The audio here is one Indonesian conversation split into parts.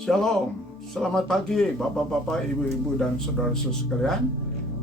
Shalom, selamat pagi Bapak-Bapak, Ibu-Ibu, dan Saudara-saudara sekalian.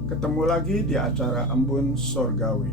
Ketemu lagi di acara Embun Sorgawi.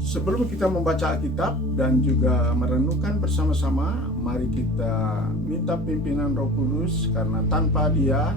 Sebelum kita membaca Alkitab dan juga merenungkan bersama-sama, mari kita minta pimpinan Roh Kudus, karena tanpa Dia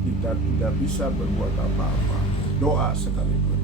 kita tidak bisa berbuat apa-apa. Doa sekalipun.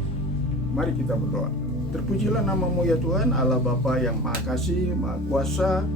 Mari kita berdoa. Terpujilah nama-Mu ya Tuhan, Allah Bapa yang Maha Kasih, Maha Kuasa,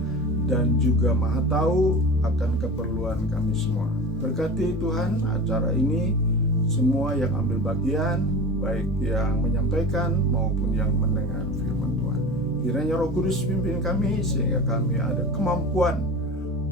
dan juga Maha Tahu akan keperluan kami semua. Berkati Tuhan acara ini, semua yang ambil bagian, baik yang menyampaikan maupun yang mendengar firman Tuhan. Kiranya Roh Kudus pimpin kami sehingga kami ada kemampuan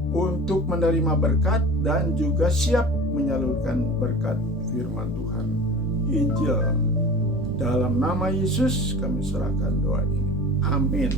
untuk menerima berkat dan juga siap menyalurkan berkat firman Tuhan. Injil. Dalam nama Yesus kami serahkan doa ini. Amin.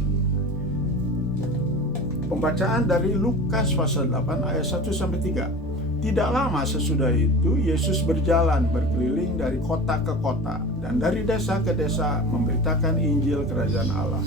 Pembacaan dari Lukas pasal 8 ayat 1-3. Tidak lama sesudah itu Yesus berjalan berkeliling dari kota ke kota dan dari desa ke desa memberitakan Injil Kerajaan Allah.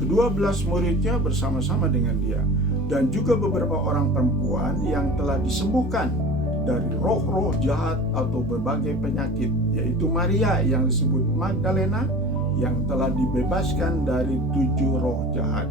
Ke-12 muridnya bersama-sama dengan dia dan juga beberapa orang perempuan yang telah disembuhkan dari roh-roh jahat atau berbagai penyakit, yaitu Maria yang disebut Magdalena yang telah dibebaskan dari 7 roh jahat,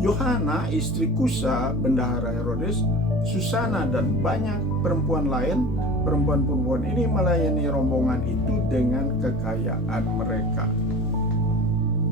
Yohana istri Kusa bendahara Herodes, Susana, dan banyak perempuan lain. Perempuan-perempuan ini melayani rombongan itu dengan kekayaan mereka.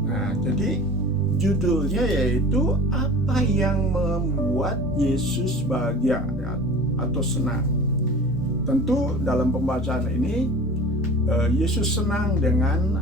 Nah, jadi judulnya yaitu apa yang membuat Yesus bahagia atau senang. Tentu dalam pembacaan ini Yesus senang dengan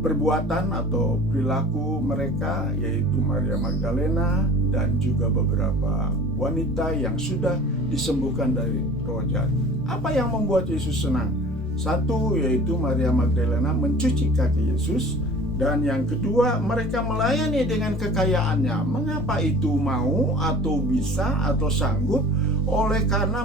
perbuatan atau perilaku mereka, yaitu Maria Magdalena dan juga beberapa wanita yang sudah disembuhkan dari roh jahat. Apa yang membuat Yesus senang? Satu, yaitu Maria Magdalena mencuci kaki Yesus, dan yang kedua, mereka melayani dengan kekayaannya. Mengapa itu mau atau bisa atau sanggup? Oleh karena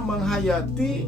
menghayati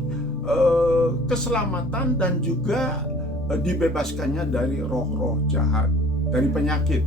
keselamatan dan juga dibebaskannya dari roh-roh jahat, dari penyakit.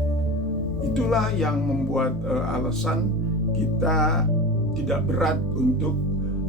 Itulah yang membuat alasan kita tidak berat untuk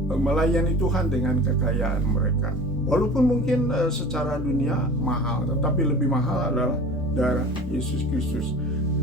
melayani Tuhan dengan kekayaan mereka. Walaupun mungkin secara dunia mahal, tetapi lebih mahal adalah darah Yesus Kristus.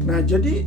Nah, jadi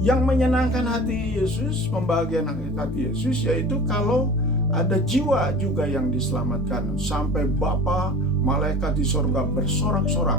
yang menyenangkan hati Yesus, membahagiakan hati Yesus, yaitu kalau ada jiwa juga yang diselamatkan, sampai Bapa malaikat di sorga bersorak-sorak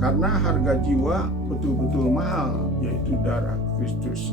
karena harga jiwa betul-betul mahal, yaitu darah Kristus.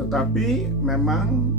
Tetapi memang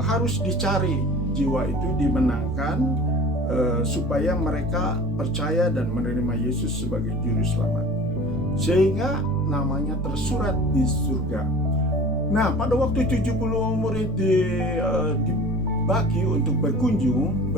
harus dicari jiwa itu, dimenangkan supaya mereka percaya dan menerima Yesus sebagai juru selamat, sehingga namanya tersurat di surga. Nah, pada waktu 70 murid dibagi untuk berkunjung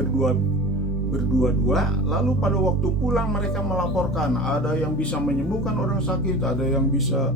berdua-dua, lalu pada waktu pulang mereka melaporkan ada yang bisa menyembuhkan orang sakit, ada yang bisa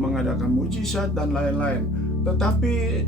mengadakan mujizat dan lain-lain. Tetapi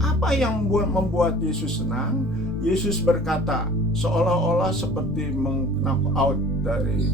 apa yang membuat Yesus senang? Yesus berkata, seolah-olah seperti meng-knock out dari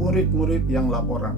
murid-murid yang laporan.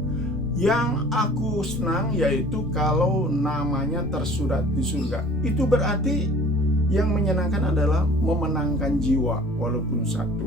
Yang aku senang yaitu kalau namanya tersurat di surga. Itu berarti yang menyenangkan adalah memenangkan jiwa walaupun satu.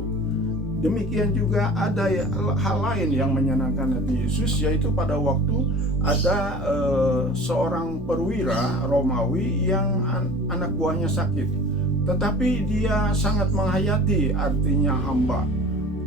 Demikian juga ada hal lain yang menyenangkan hati Yesus, yaitu pada waktu ada seorang perwira Romawi yang anak buahnya sakit, tetapi dia sangat menghayati artinya hamba.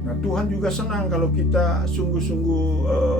Nah, Tuhan juga senang kalau kita sungguh-sungguh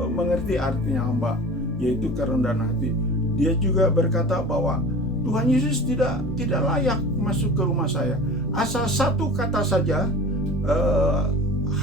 mengerti artinya hamba, yaitu kerendahan hati. Dia juga berkata bahwa Tuhan Yesus tidak layak masuk ke rumah saya. Asal satu kata saja,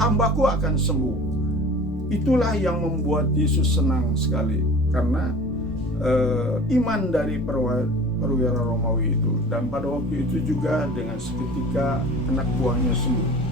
hambaku akan sembuh. Itulah yang membuat Yesus senang sekali, karena iman dari perwira Romawi itu. Dan pada waktu itu juga dengan seketika anak buahnya sembuh.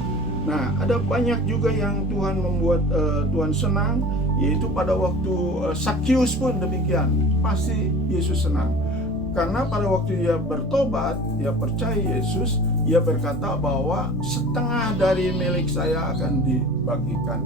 Nah, ada banyak juga yang Tuhan membuat Tuhan senang, yaitu pada waktu Sakius pun demikian. Pasti Yesus senang. Karena pada waktu dia bertobat, dia percaya Yesus, dia berkata bahwa setengah dari milik saya akan dibagikan.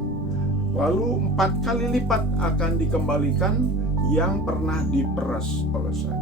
Lalu 4 kali lipat akan dikembalikan yang pernah diperas oleh saya.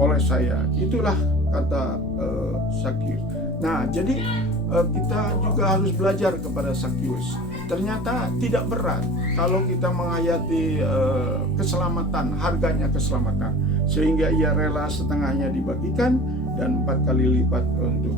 oleh saya. Itulah kata Sakyus. Nah, jadi kita juga harus belajar kepada Sakyus. Ternyata tidak berat kalau kita menghayati keselamatan, harganya keselamatan, sehingga ia rela setengahnya dibagikan dan 4 kali lipat untuk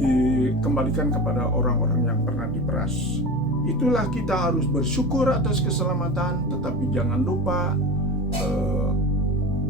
dikembalikan kepada orang-orang yang pernah diperas. Itulah kita harus bersyukur atas keselamatan, tetapi jangan lupa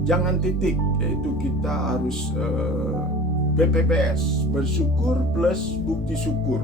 jangan titik, yaitu kita harus BPPS, bersyukur plus bukti syukur.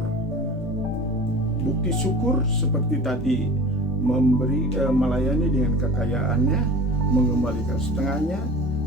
Bukti syukur seperti tadi, memberi melayani dengan kekayaannya, mengembalikan setengahnya,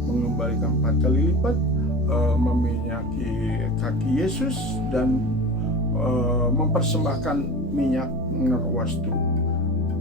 mengembalikan 4 kali lipat, meminyaki kaki Yesus, dan mempersembahkan minyak narwastu.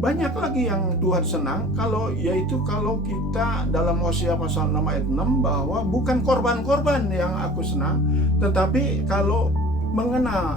Banyak lagi yang Tuhan senang, yaitu kalau kita dalam Hosea pasal 6 ayat 6, bahwa bukan korban-korban yang aku senang, tetapi kalau mengenal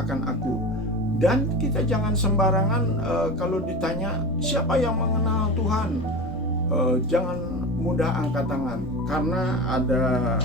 akan aku. Dan kita jangan sembarangan kalau ditanya siapa yang mengenal Tuhan, jangan mudah angkat tangan, karena ada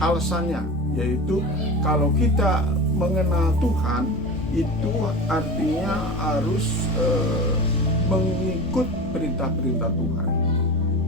alasannya, yaitu kalau kita mengenal Tuhan, itu artinya harus mengikut perintah-perintah Tuhan.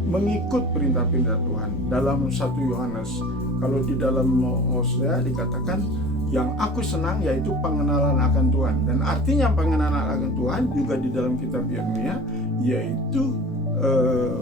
Mengikut perintah-perintah Tuhan. Dalam 1 Yohanes, kalau di dalam Hosea dikatakan, yang aku senang yaitu pengenalan akan Tuhan. Dan artinya pengenalan akan Tuhan juga di dalam kitab Yeremia, yaitu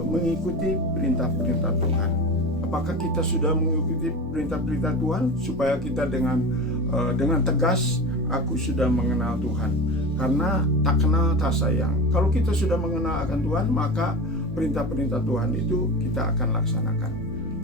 mengikuti perintah-perintah Tuhan. Apakah kita sudah mengikuti perintah-perintah Tuhan, supaya kita dengan tegas, aku sudah mengenal Tuhan, karena tak kenal tak sayang. Kalau kita sudah mengenal akan Tuhan, maka perintah-perintah Tuhan itu kita akan laksanakan.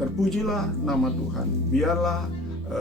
Terpujilah nama Tuhan. Biarlah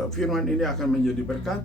firman ini akan menjadi berkat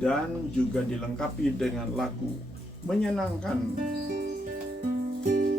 dan juga dilengkapi dengan lagu menyenangkan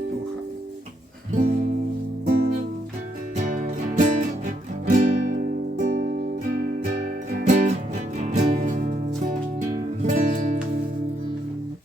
Tuhan.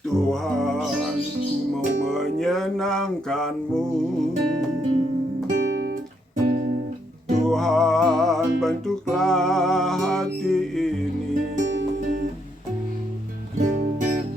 Tuhan, ku mau menyenangkan-Mu. Tuhan, bentuklah hati ini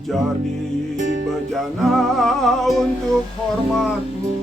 jadi bejana untuk hormat-Mu,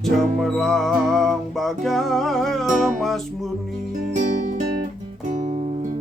cemerlang bagai emas murni,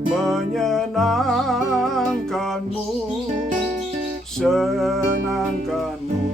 menyenangkan-Mu, senangkan-Mu.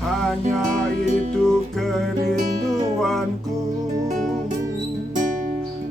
Hanya itu kerinduanku,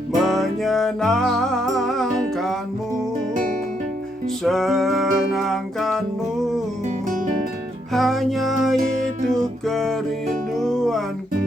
menyenangkan-Mu, senangkan-Mu. Hanya itu kerinduanku,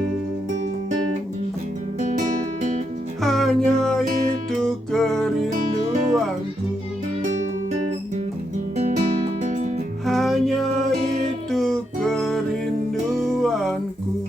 hanya itu kerinduanku, hanya itu kerinduanku.